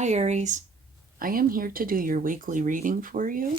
Hi Aries, I am here to do your weekly reading for you,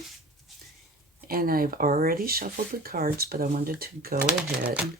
and I've already shuffled the cards, but I wanted to go ahead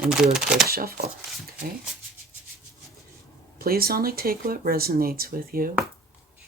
and do a quick shuffle, okay? Please only take what resonates with you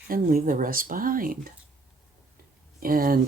and leave the rest behind. And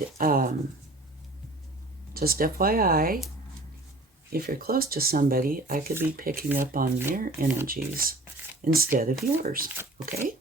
just FYI, if you're close to somebody, I could be picking up on their energies instead of yours, okay?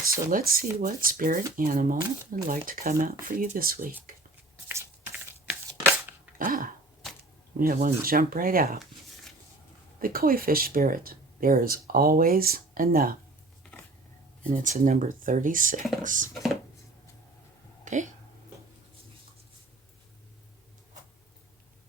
So let's see what spirit animal would like to come out for you this week. We have one jump right out. The koi fish spirit. There is always enough. And it's a number 36. Okay?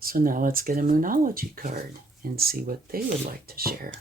So now let's get a Moonology card and see what they would like to share.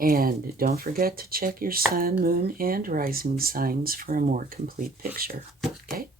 And don't forget to check your sun, moon, and rising signs for a more complete picture. Okay?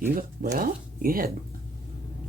You had,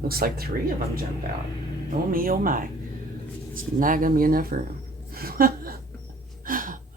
looks like 3 of them jump out. Oh me, oh my. It's not going to be enough room.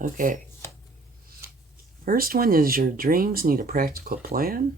Okay. First one is your dreams need a practical plan.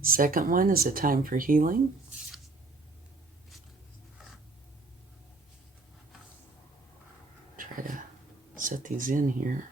Second one is a time for healing. Try to set these in here.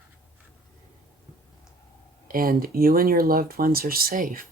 And you and your loved ones are safe.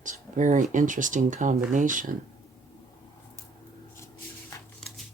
It's a very interesting combination.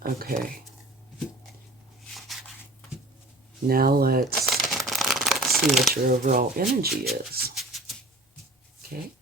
Okay. Now let's see what your overall energy is. Okay?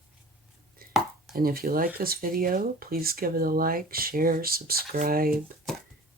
And if you like this video, please give it a like, share, subscribe,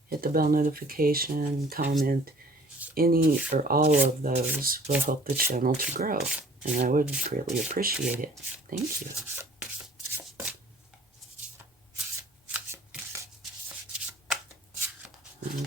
hit the bell notification, comment. Any or all of those will help the channel to grow, and I would greatly appreciate it. Thank you.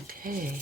Okay.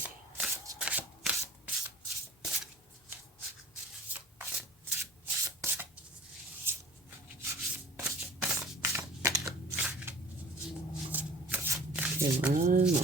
Okay, one more.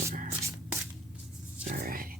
All right.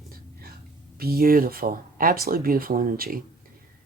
Beautiful, absolutely beautiful energy.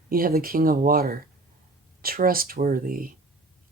You have the King of Water, trustworthy,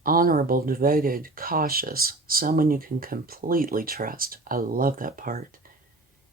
honorable, devoted, cautious, someone you can completely trust. I love that part.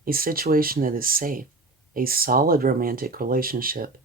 A situation that is safe, a solid romantic relationship,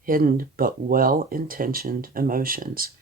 hidden but well-intentioned emotions,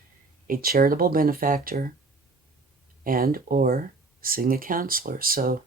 a charitable benefactor, and or seeing a counselor. So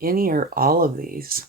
any or all of these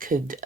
could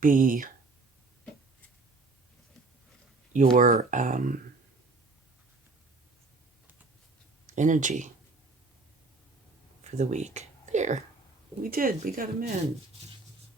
be your energy for the week. There, we did. We got them in.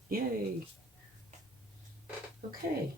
Yay. Okay.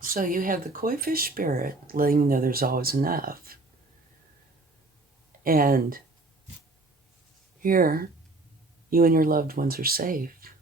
So you have the koi fish spirit letting you know there's always enough. And here, you and your loved ones are safe.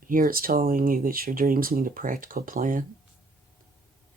Here it's telling you that your dreams need a practical plan,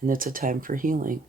and it's a time for healing.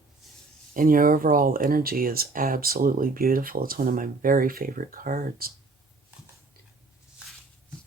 And your overall energy is absolutely beautiful. It's one of my very favorite cards.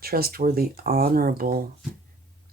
Trustworthy, honorable,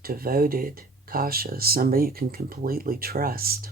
devoted, cautious, somebody you can completely trust.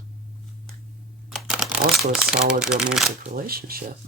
Also a solid romantic relationship.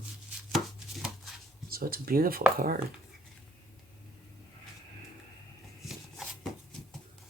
So it's a beautiful card.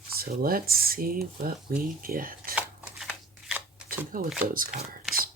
So let's see what we get to go with those cards.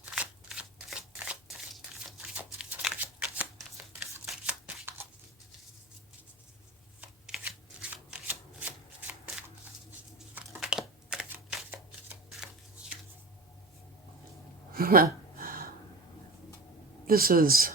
This is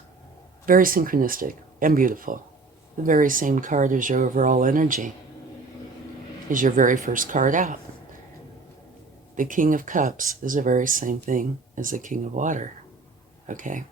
very synchronistic and beautiful. The very same card as your overall energy is your very first card out. The King of Cups is the very same thing as the King of Water. Okay?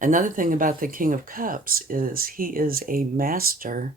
Another thing about the King of Cups is he is a master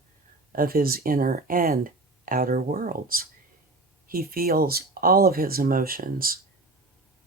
of his inner and outer worlds. He feels all of his emotions,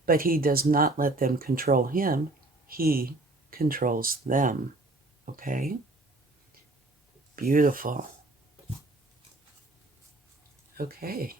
but he does not let them control him. He controls them. Okay? Beautiful. Okay.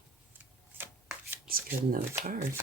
Let's get another card.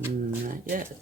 Not yet.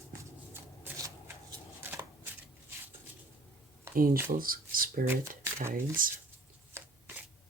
Angels, spirit, guides,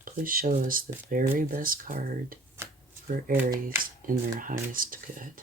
please show us the very best card for Aries in their highest good.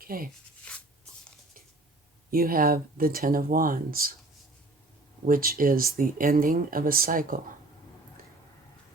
Okay. You have the Ten of Wands, which is the ending of a cycle.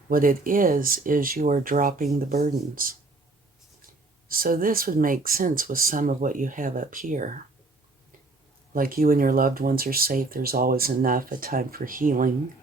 What it is you are dropping the burdens. So this would make sense with some of what you have up here. Like you and your loved ones are safe, there's always enough, a time for healing.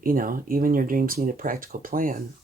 You know, even your dreams need a practical plan.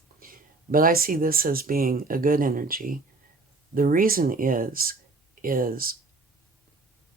But I see this as being a good energy. The reason is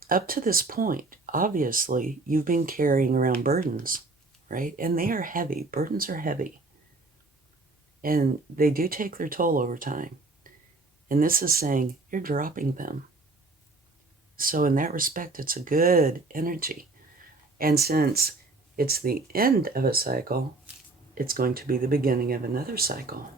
up to this point, obviously, you've been carrying around burdens, right? And they are heavy. Burdens are heavy. And they do take their toll over time. And this is saying you're dropping them. So in that respect, it's a good energy. And since it's the end of a cycle, it's going to be the beginning of another cycle.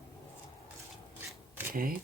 Okay?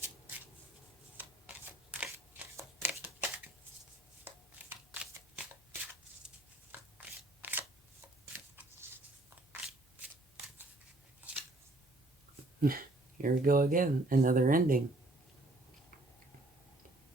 Here we go again, another ending.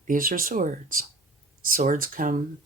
These are swords. Swords come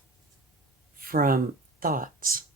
from thoughts,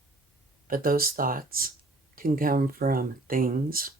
but those thoughts can come from things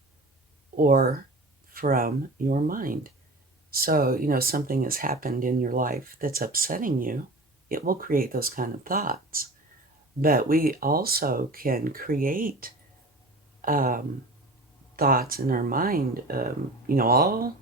or from your mind. So, you know, something has happened in your life that's upsetting you, it will create those kind of thoughts. But we also can create thoughts in our mind, you know, all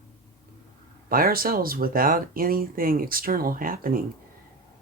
by ourselves without anything external happening.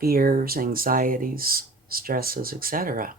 Fears, anxieties, stresses, etc.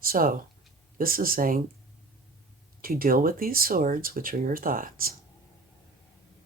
So, this is saying to deal with these swords, which are your thoughts.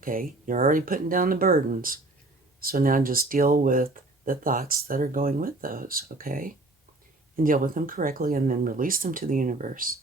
Okay, you're already putting down the burdens. So now just deal with the thoughts that are going with those, okay? And deal with them correctly and then release them to the universe.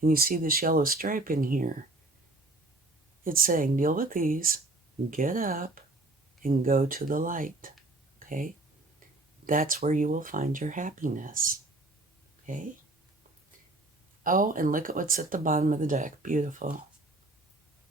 And you see this yellow stripe in here. It's saying deal with these, get up, and go to the light, okay? That's where you will find your happiness, okay? Oh, and look at what's at the bottom of the deck. Beautiful.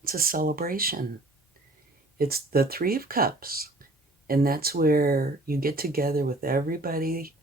It's a celebration. It's the Three of Cups, and that's where you get together with everybody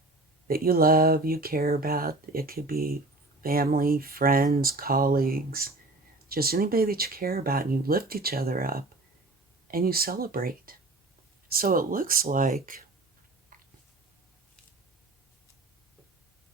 that you love, you care about. It could be family, friends, colleagues, just anybody that you care about, and you lift each other up and you celebrate. So it looks like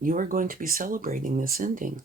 you are going to be celebrating this ending.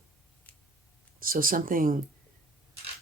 So something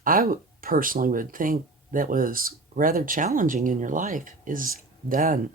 I personally would think that was rather challenging in your life is done,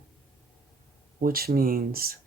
which means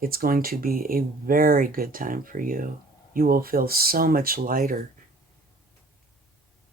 it's going to be a very good time for you. You will feel so much lighter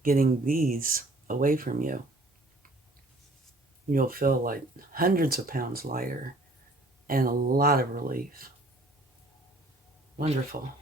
getting these away from you. You'll feel like hundreds of pounds lighter and a lot of relief. Wonderful.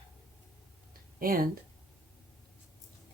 And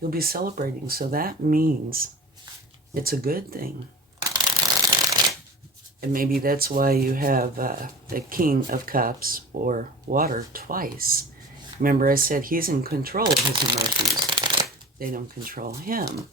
you'll be celebrating, so that means it's a good thing. And maybe that's why you have the King of Cups or water twice. Remember I said he's in control of his emotions. They don't control him.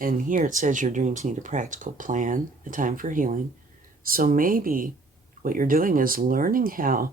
And here it says your dreams need a practical plan, a time for healing. So maybe what you're doing is learning how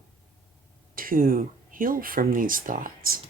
to heal from these thoughts.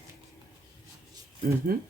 And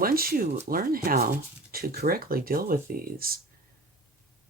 once you learn how to correctly deal with these,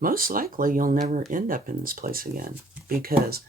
most likely you'll never end up in this place again. Because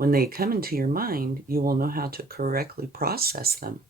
when they come into your mind, you will know how to correctly process them,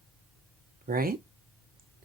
right?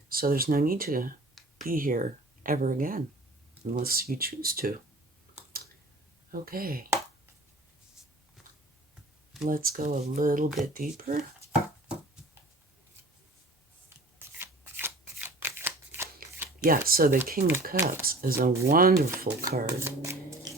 So there's no need to be here ever again, unless you choose to. Okay. Let's go a little bit deeper. Yeah, so the King of Cups is a wonderful card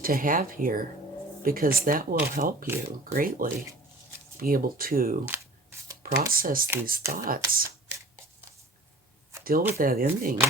to have here because that will help you greatly be able to process these thoughts, deal with that ending.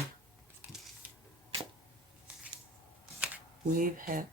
We have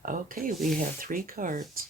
3 cards.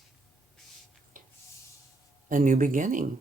A new beginning.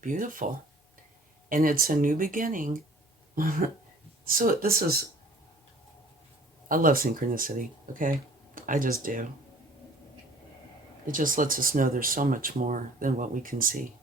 Beautiful. And it's a new beginning. So I love synchronicity, okay? I just do. It just lets us know there's so much more than what we can see.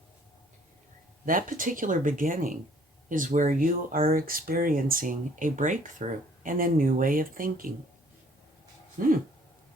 That particular beginning is where you are experiencing a breakthrough and a new way of thinking.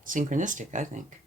Synchronistic, I think.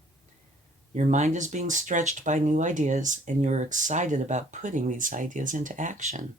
Your mind is being stretched by new ideas, and you're excited about putting these ideas into action.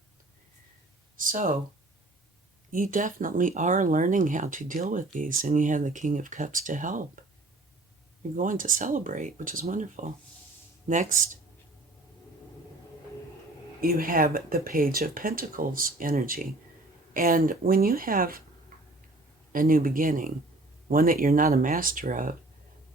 So, you definitely are learning how to deal with these, and you have the King of Cups to help. You're going to celebrate, which is wonderful. Next, you have the Page of Pentacles energy. And when you have a new beginning, one that you're not a master of,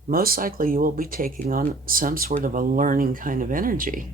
most likely you will be taking on some sort of a learning kind of energy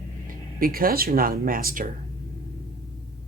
because you're not a master,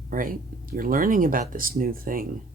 right? You're learning about this new thing.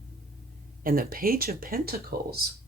And the Page of Pentacles,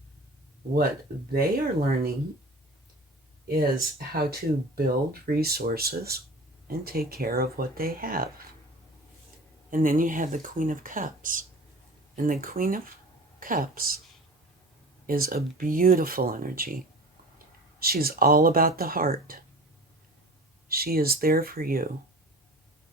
what they are learning is how to build resources and take care of what they have. And then you have the Queen of Cups. And the Queen of Cups is a beautiful energy. She's all about the heart. She is there for you,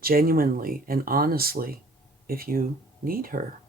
genuinely and honestly, if you need her.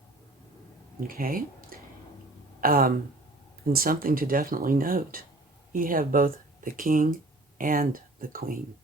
Okay? And something to definitely note. You have both the King and the Queen.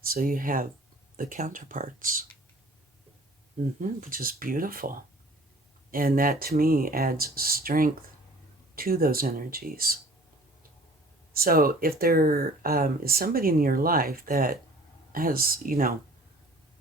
So you have the counterparts, which is beautiful. And that, to me, adds strength to those energies. So if there is somebody in your life that has,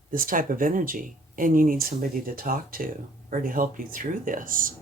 this type of energy, and you need somebody to talk to or to help you through this,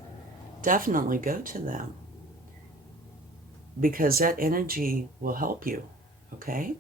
definitely go to them, because that energy will help you, okay?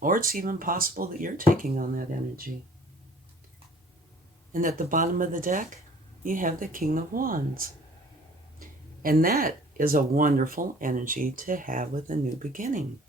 Or it's even possible that you're taking on that energy. And at the bottom of the deck, you have the King of Wands. And that is a wonderful energy to have with a new beginning.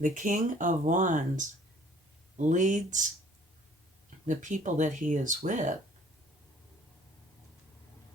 The King of Wands leads the people that he is with.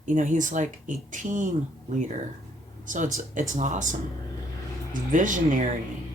He's like a team leader. So it's awesome. Visionary.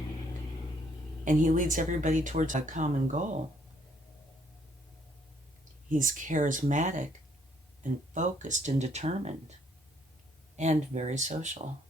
And he leads everybody towards a common goal. He's charismatic and focused and determined and very social.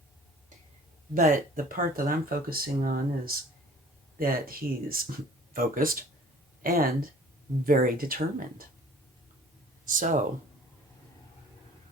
But the part that I'm focusing on is that he's focused and very determined. So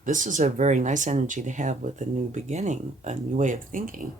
this is a very nice energy to have with a new beginning, a new way of thinking,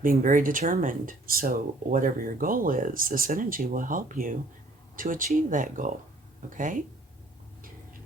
being very determined. So whatever your goal is, this energy will help you to achieve that goal, okay?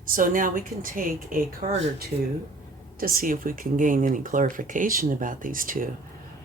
So now we can take a card or two to see if we can gain any clarification about these two.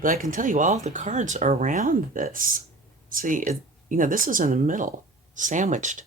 But I can tell you all the cards are around this. See, this is in the middle, sandwiched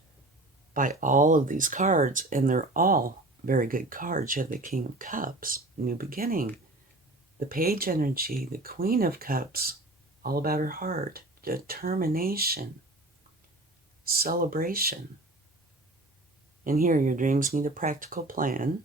by all of these cards, and they're all very good cards. You have the King of Cups, new beginning, the Page energy, the Queen of Cups, all about her heart, determination, celebration. And here, your dreams need a practical plan.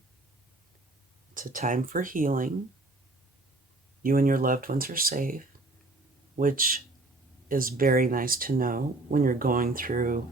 It's a time for healing. You and your loved ones are safe, which is very nice to know when you're going through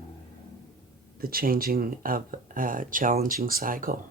the changing of a challenging cycle.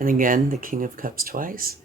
And again, the King of Cups twice,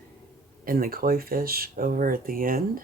and the koi fish over at the end.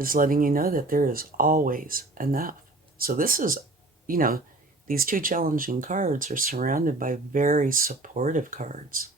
is letting you know that there is always enough. So this is, you know, these two challenging cards are surrounded by very supportive cards.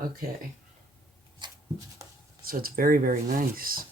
Okay. So it's very, very nice.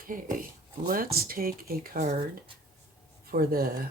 Okay, let's take a card for the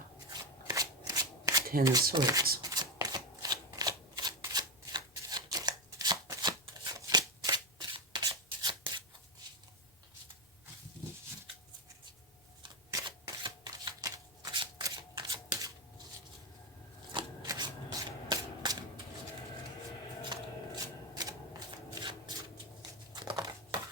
Ten of Swords.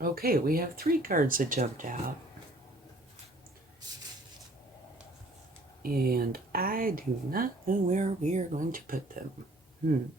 Okay, we have 3 cards that jumped out. And I do not know where we are going to put them. Let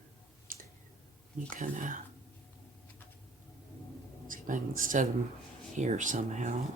me kind of see if I can set them here somehow.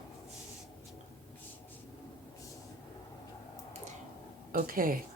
Okay.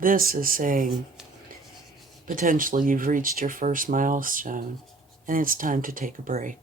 This is saying potentially you've reached your first milestone and it's time to take a break.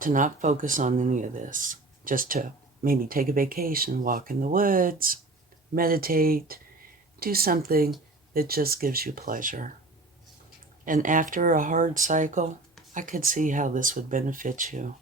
To not focus on any of this. Just to maybe take a vacation, walk in the woods, meditate, do something that just gives you pleasure. And after a hard cycle, I could see how this would benefit you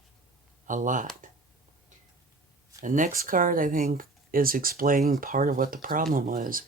a lot. The next card, I think, is explaining part of what the problem was.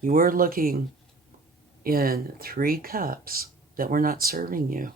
You were looking in 3 cups that were not serving you.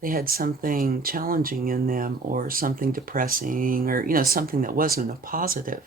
They had something challenging in them or something depressing or, you know, something that wasn't a positive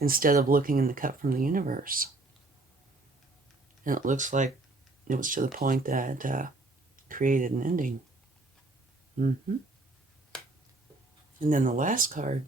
instead of looking in the cup from the universe. And it looks like it was to the point that created an ending. And then the last card,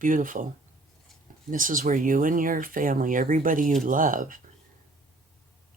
beautiful. This is where you and your family, everybody you love,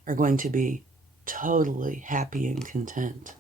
are going to be totally happy and content.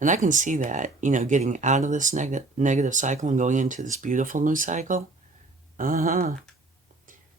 And I can see that, you know, getting out of this negative cycle and going into this beautiful new cycle.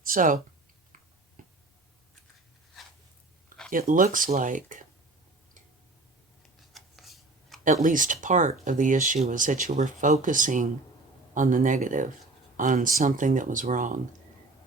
So, it looks like at least part of the issue was that you were focusing on the negative, on something that was wrong,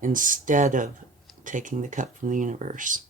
instead of taking the cup from the universe.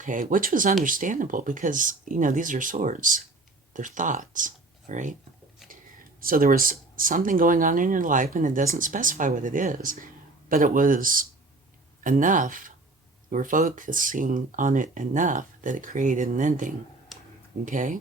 Okay, which was understandable because, you know, these are swords. They're thoughts, right? So there was something going on in your life, and it doesn't specify what it is, but it was enough. You were focusing on it enough that it created an ending, okay?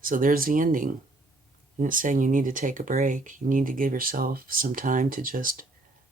So there's the ending. And it's saying you need to take a break. You need to give yourself some time to just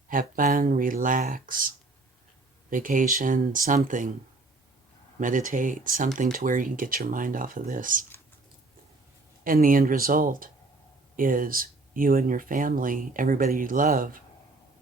have fun, relax, vacation, something, meditate, something to where you can get your mind off of this. And the end result is you and your family, everybody you love,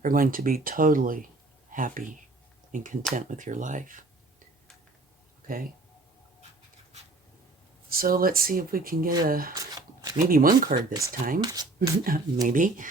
are going to be totally happy and content with your life. Okay? So let's see if we can get maybe 1 card this time, maybe,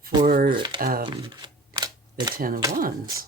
for the Ten of Wands.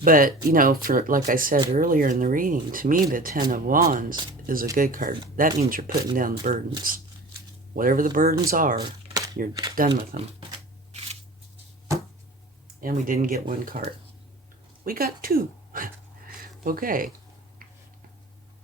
But, you know, for like I said earlier in the reading, to me, the Ten of Wands is a good card. That means you're putting down the burdens. Whatever the burdens are, you're done with them. And we didn't get 1 card. We got 2. Okay.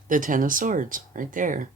The Ten of Swords, right there.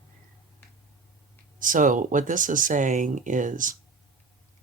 So what this is saying is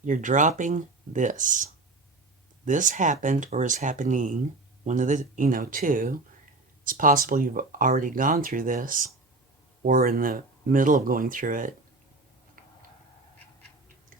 you're dropping this. This happened or is happening. One of the, 2. It's possible you've already gone through this or in the middle of going through it.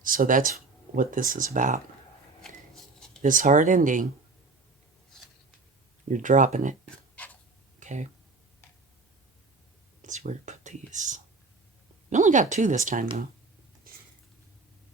So that's what this is about. This hard ending, you're dropping it. Okay? Let's see where to put these. We only got 2 this time, though.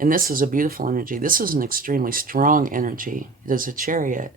And this is a beautiful energy. This is an extremely strong energy. It is a Chariot.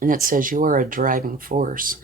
And it says you are a driving force.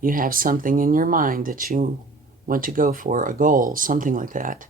You have something in your mind that you want to go for a goal, something like that.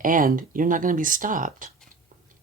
And you're not going to be stopped.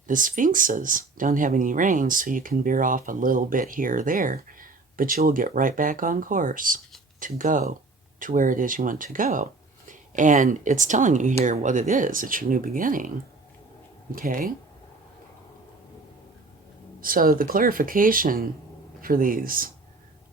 The Sphinxes don't have any reins, so you can veer off a little bit here or there, but you'll get right back on course to go to where it is you want to go. And it's telling you here what it is. It's your new beginning. Okay? So the clarification for these,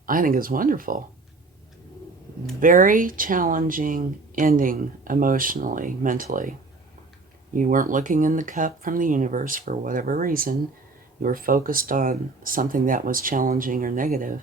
I think, is wonderful. Very challenging ending emotionally, mentally. You weren't looking in the cup from the universe for whatever reason. You were focused on something that was challenging or negative.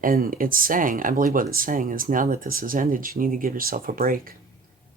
And it's saying, I believe what it's saying is, now that this has ended, you need to give yourself a break.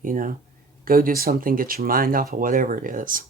You know, go do something, get your mind off of whatever it is.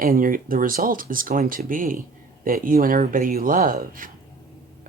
And the result is going to be that you and everybody you love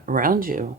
around you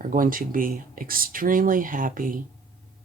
are going to be extremely happy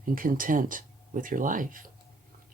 and content with your life.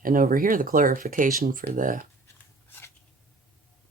And over here, the clarification for the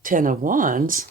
10 of Wands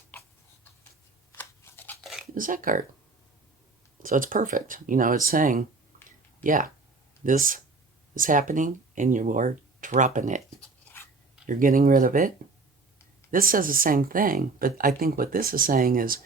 is that card. So it's perfect. You know, it's saying, yeah, this is happening and you are dropping it. You're getting rid of it. This says the same thing, but I think what this is saying is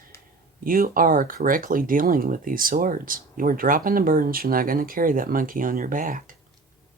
you are correctly dealing with these swords. You are dropping the burdens. You're not going to carry that monkey on your back.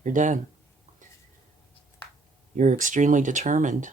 You're done. You're extremely determined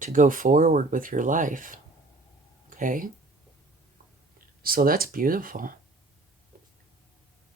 to go forward with your life. Okay? So that's beautiful.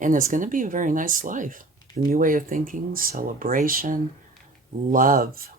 And it's going to be a very nice life. The new way of thinking, celebration, love,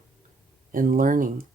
and learning.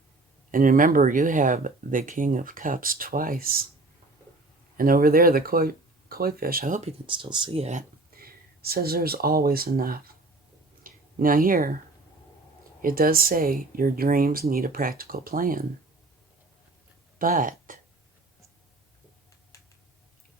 And remember, you have the King of Cups twice. And over there, the koi fish, I hope you can still see it, says there's always enough. Now here, it does say your dreams need a practical plan. But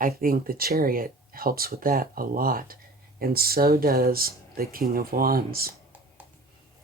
I think the Chariot helps with that a lot. And so does the King of Wands.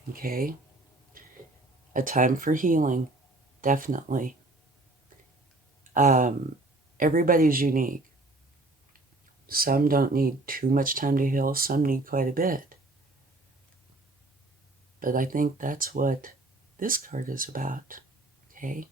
Okay? A time for healing, definitely. Everybody's unique. Some don't need too much time to heal. Some need quite a bit. But I think that's what this card is about. Okay?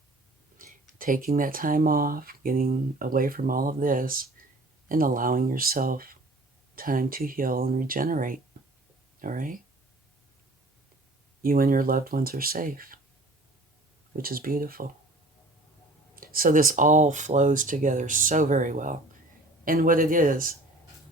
Taking that time off, getting away from all of this, and allowing yourself time to heal and regenerate. All right? You and your loved ones are safe, which is beautiful. So this all flows together so very well. And what it is,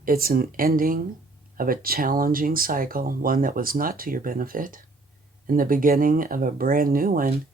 it's an ending of a challenging cycle, one that was not to your benefit, and the beginning of a brand new one.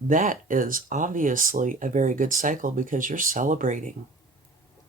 That is obviously a very good cycle because you're celebrating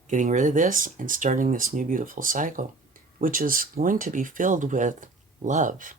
getting rid of this and starting this new beautiful cycle, which is going to be filled with love.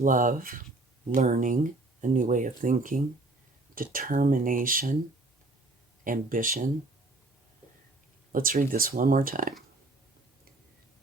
Love, learning, a new way of thinking, determination, ambition. Let's read this one more time.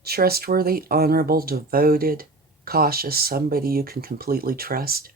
Trustworthy, honorable, devoted, cautious, somebody you can completely trust,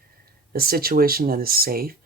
a situation that is safe,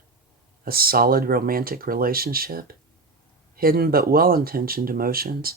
a solid romantic relationship, hidden but well-intentioned emotions,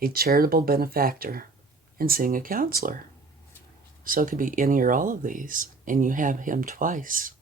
a charitable benefactor, and seeing a counselor. So it could be any or all of these, and you have him twice.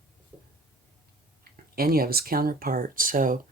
And you have his counterpart, so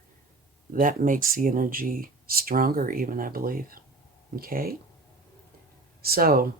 that makes the energy stronger even, I believe. Okay? So,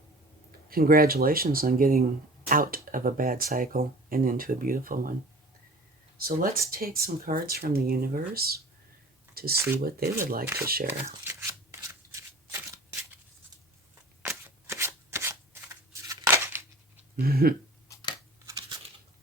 congratulations on getting out of a bad cycle and into a beautiful one. So let's take some cards from the universe to see what they would like to share.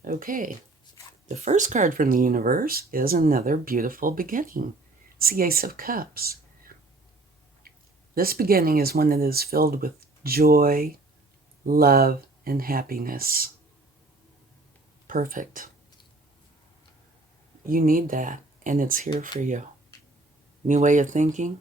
Okay, the first card from the universe is another beautiful beginning. It's the Ace of Cups. This beginning is one that is filled with joy, love, and happiness. Perfect. You need that, and it's here for you. New way of thinking,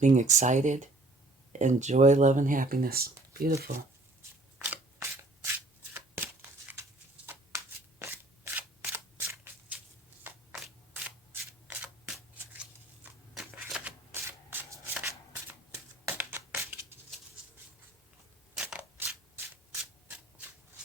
being excited, and joy, love, and happiness. Beautiful.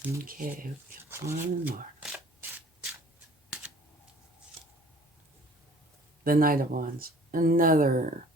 Okay, one more. The Knight of Wands. Another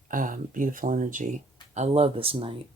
beautiful energy. I love this knight.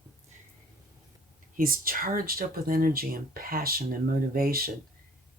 He's charged up with energy and passion and motivation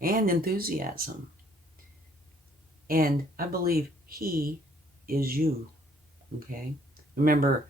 and enthusiasm. And I believe he is you. Okay? Remember,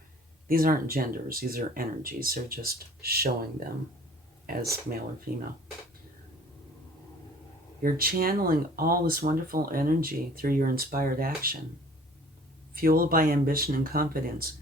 these aren't genders. These are energies. They're just showing them as male or female. You're channeling all this wonderful energy through your inspired action. Fueled by ambition and confidence,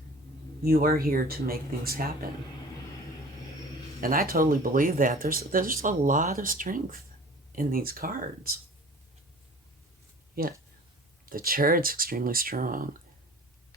you are here to make things happen. And I totally believe that. There's a lot of strength in these cards. Yeah, the Chariot's extremely strong.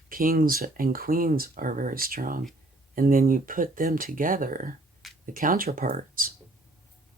Kings and queens are very strong. And then you put them together, the counterparts,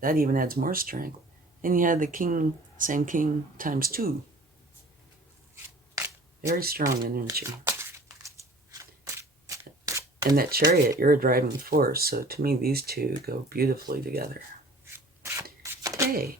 that even adds more strength. And you have the king, same king times 2. Very strong energy. And that Chariot, you're a driving force. So to me, these two go beautifully together. Okay.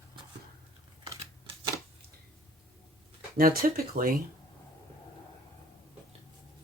Now, typically,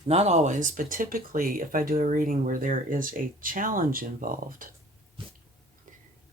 not always, but typically, if I do a reading where there is a challenge involved,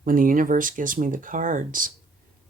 when the universe gives me the cards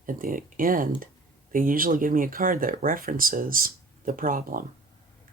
at the end, they usually give me a card that references the problem.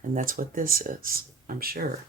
And that's what this is, I'm sure.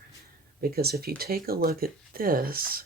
Because if you take a look at this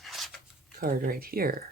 card right here,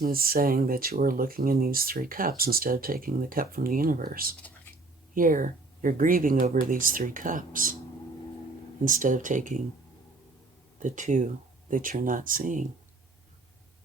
it's saying that you are looking in these 3 cups instead of taking the cup from the universe. Here, you're grieving over these 3 cups instead of taking the 2 that you're not seeing.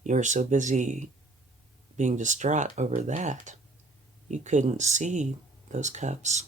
You're so busy being distraught over that, you couldn't see those cups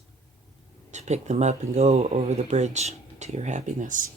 to pick them up and go over the bridge to your happiness.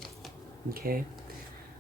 Okay?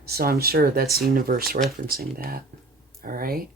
So I'm sure that's the universe referencing that. All right?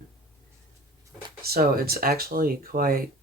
So it's actually quite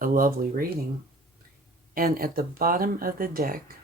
a lovely reading. And at the bottom of the deck,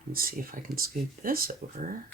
let me see if I can scoot this over.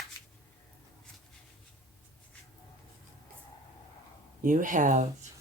You have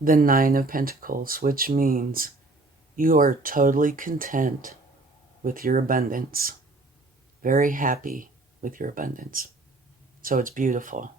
the 9 of Pentacles, which means you are totally content with your abundance. Very happy with your abundance. So it's beautiful.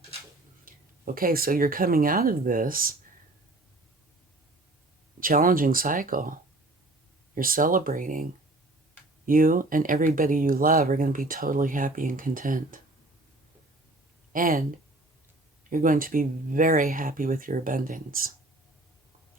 Okay, so you're coming out of this challenging cycle. You're celebrating. You and everybody you love are going to be totally happy and content. And you're going to be very happy with your abundance.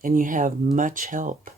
And you have much help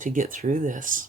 to get through this.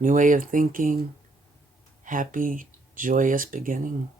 New way of thinking, happy, joyous beginning.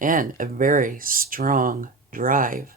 And a very strong drive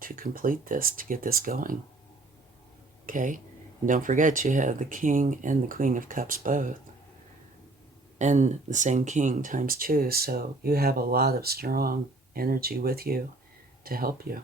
to complete this, to get this going. Okay? And don't forget, you have the King and the Queen of Cups both. And the same King times 2. So you have a lot of strong energy with you to help you.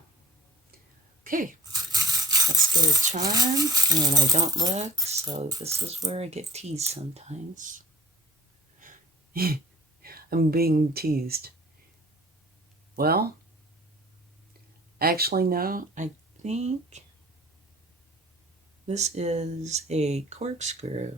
Okay. Let's get a charm. And I don't look, so this is where I get teased sometimes. I'm being teased. Well, actually, no, I think this is a corkscrew.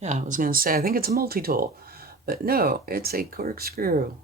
Yeah, I was going to say, I think it's a multi-tool. But no, it's a corkscrew.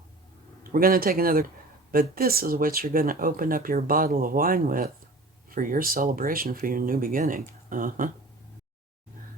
We're going to take another, but this is what you're going to open up your bottle of wine with for your celebration, for your new beginning. Uh-huh.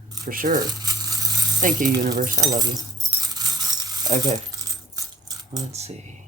For sure. Thank you, universe. I love you. Okay. Let's see.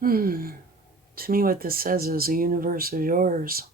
To me, what this says is the universe is yours.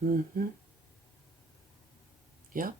Mm-hmm. Yep.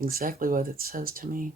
Exactly what it says to me.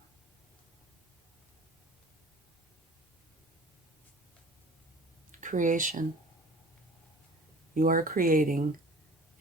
Creation. You are creating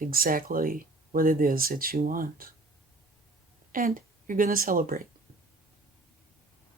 exactly what it is that you want. And you're going to celebrate.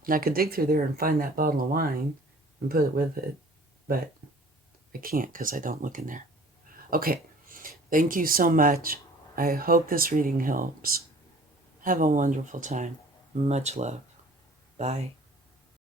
And I could dig through there and find that bottle of wine and put it with it, but I can't because I don't look in there. Okay, thank you so much. I hope this reading helps. Have a wonderful time. Much love. Bye.